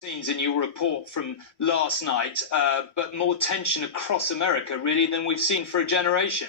Scenes in your report from last night, but more tension across America, really, than we've seen for a generation.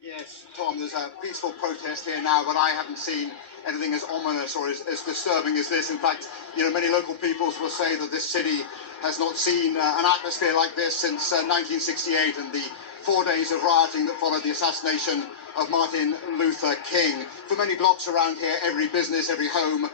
Yes, Tom, there's a peaceful protest here now, but I haven't seen anything as ominous or as disturbing as this. In fact, many local peoples will say that this city has not seen an atmosphere like this since 1968 and the 4 days of rioting that followed the assassination of Martin Luther King. For many blocks around here, every business, every home,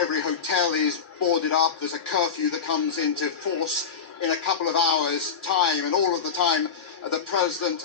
every hotel is boarded up. There's a curfew that comes into force in a couple of hours' time, and all of the time the president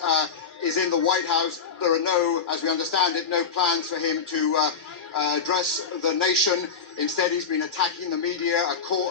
is in the White House. There are no, as we understand it, no plans for him to address the nation. Instead, he's been attacking the media,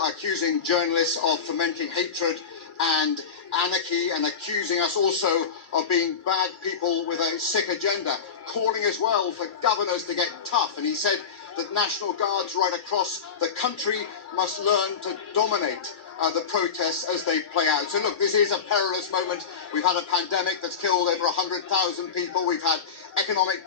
accusing journalists of fomenting hatred and anarchy, and accusing us also of being bad people with a sick agenda, calling as well for governors to get tough. And he said that National Guards right across the country must learn to dominate the protests as they play out. So look, this is a perilous moment. We've had a pandemic that's killed over 100,000 people. We've had economic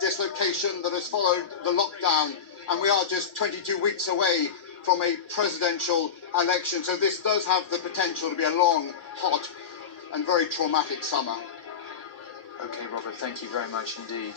dislocation that has followed the lockdown. And we are just 22 weeks away from a presidential election. So this does have the potential to be a long, hot, and very traumatic summer. Okay, Robert, thank you very much indeed.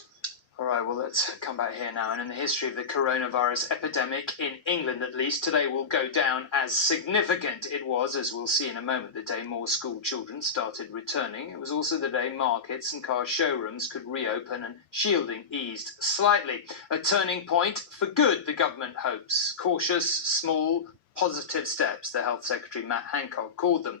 All right, well, let's come back here now. And in the history of the coronavirus epidemic, in England at least, today will go down as significant. It was, as we'll see in a moment, the day more school children started returning. It was also the day markets and car showrooms could reopen and shielding eased slightly. A turning point for good, the government hopes. Cautious, small, positive steps, the Health Secretary Matt Hancock called them.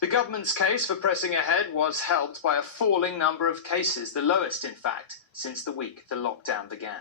The government's case for pressing ahead was helped by a falling number of cases, the lowest, in fact, since the week the lockdown began.